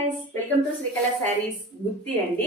Guys, welcome to Srikala sarees Gooty అండి.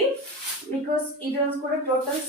Because ఈరోజు కూడా టోటల్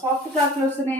సాఫ్ట్ క్లాత్లోనే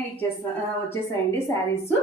వచ్చేసాయండి శారీస్.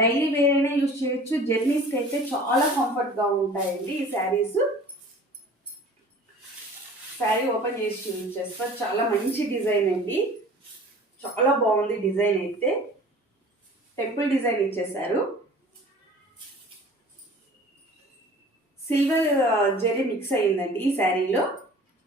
డైలీ వేర్ అయినా యూజ్ చేయొచ్చు, జర్నీస్కి అయితే చాలా కంఫర్ట్గా ఉంటాయండి ఈ శారీస్. శారీ ఓపెన్ చేసి చూపించేస్తా. చాలా మంచి డిజైన్ అండి, చాలా బాగుంది డిజైన్. అయితే టెంపుల్ డిజైన్ ఇచ్చేసారు. సిల్వర్ జరీ మిక్స్ అయ్యిందండి ఈ శారీలో.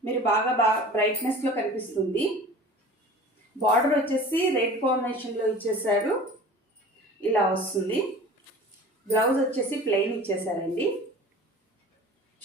మీరు బాగా బ్రైట్నెస్లో కనిపిస్తుంది. బార్డర్ వచ్చేసి రెడ్ కాంబినేషన్లో ఇచ్చేసారు, ఇలా వస్తుంది. బ్లౌజ్ వచ్చేసి ప్లెయిన్ ఇచ్చేసారండి.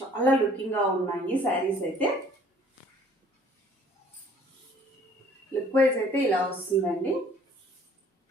చాలా లుకింగ్గా ఉన్నాయి శారీస్ అయితే. లుక్ వైజ్ అయితే ఇలా వస్తుందండి.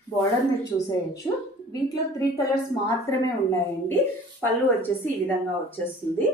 బార్డర్ మీరు చూసేయచ్చు. వీటిలో 3 కలర్స్ మాత్రమే ఉన్నాయండి. పళ్ళు వచ్చేసి ఈ విధంగా వచ్చేస్తుంది.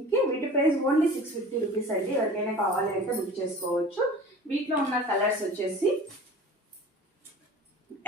ఓకే, వీటి ప్రైస్ ఓన్లీ 650 రూపీస్ అండి. ఎవరికైనా కావాలి అంటే బుక్ చేసుకోవచ్చు. వీటిలో ఉన్న కలర్స్ వచ్చేసి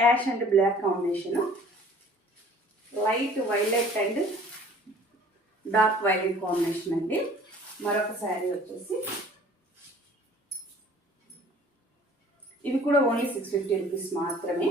ash and black combination, light violet and dark violet combination అండి. మరొక శారీ వచ్చేసి ఇవి కూడా ఓన్లీ 650 రూపీస్ మాత్రమే.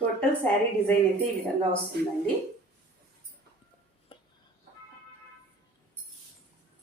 టోటల్ శారీ డిజైన్ అయితే ఈ విధంగా వస్తుందండి.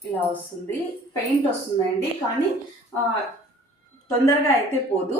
ఇలా వస్తుంది. పెయింట్ వస్తుందండి, కానీ తొందరగా అయితే పోదు.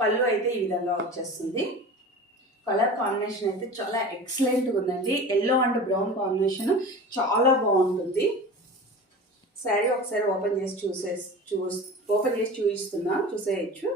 పళ్ళు అయితే ఈ విధంగా వచ్చేస్తుంది. కలర్ కాంబినేషన్ అయితే చాలా ఎక్సలెంట్గా ఉందండి. ఎల్లో అండ్ బ్రౌన్ కాంబినేషన్ చాలా బాగుంటుంది. శారీ ఒకసారి ఓపెన్ చేసి చూసేయచ్చు.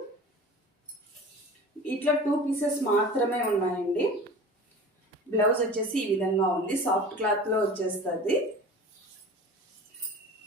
ఇట్లా 2 పీసెస్ మాత్రమే ఉన్నాయండి. బ్లౌజ్ వచ్చేసి ఈ విధంగా ఉంది, సాఫ్ట్ క్లాత్లో వచ్చేస్తుంది.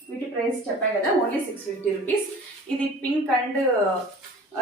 వీటి ప్రైస్ చెప్పాయి కదా, ఓన్లీ 650 రూపీస్. ఇది పింక్ అండ్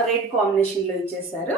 రెడ్ కాంబినేషన్లో ఇచ్చేసారు.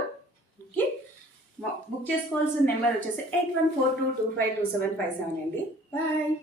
ఓకే, బుక్ చేసుకోవాల్సిన నెంబర్ వచ్చేసి 8142252757 అండి. బాయ్.